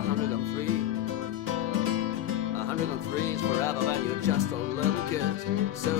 103. 103 is forever when you're just a little kid. So,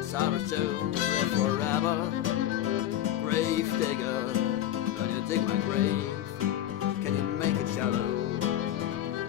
Sarah Jones live forever. Gravedigger, when you dig my grave, can you make it shallow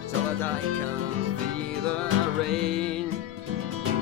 so that I can feel the rain?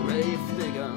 Gravedigger.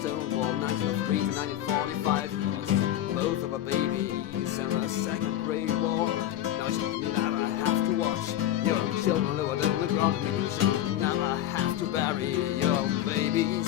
Stonewall 1903 to 1945 lost both of our babies in the Second Great War. Now you never have to watch your children lowered on the ground. You should never have to bury your babies.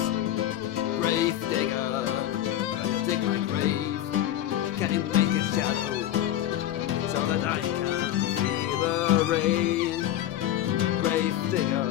Gravedigger, can you dig my grave? Can you make it shallow so that I can feel the rain? Gravedigger.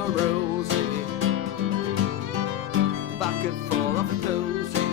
Rosy, bucket full of cozy,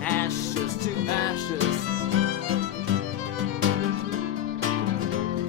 ashes to ashes,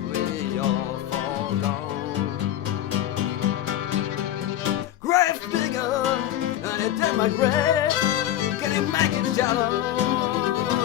we all fall down. Gravedigger, and you did my grave, can you make it shallow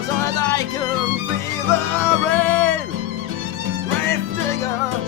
so that I can feel the rain? Gravedigger.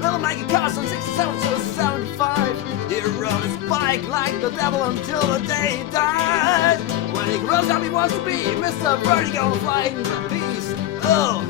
Little Maggie Carson, 67 to 75. He rode his bike like the devil until the day he died. When he grows up, he wants to be Mr. Vertigo, flying trapeze. Oh,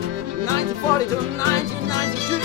1940 to 1992.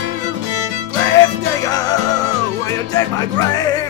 Gravedigger, when you dig my grave,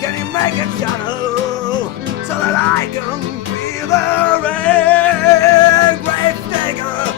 can you make it shallow so that I can feel the rain? Gravedigger,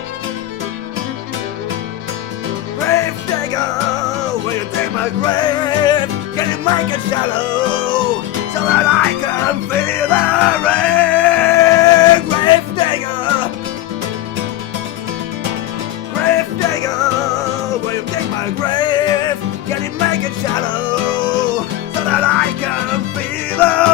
Gravedigger, will you dig my grave? Can you make it shallow so that I can feel the rain?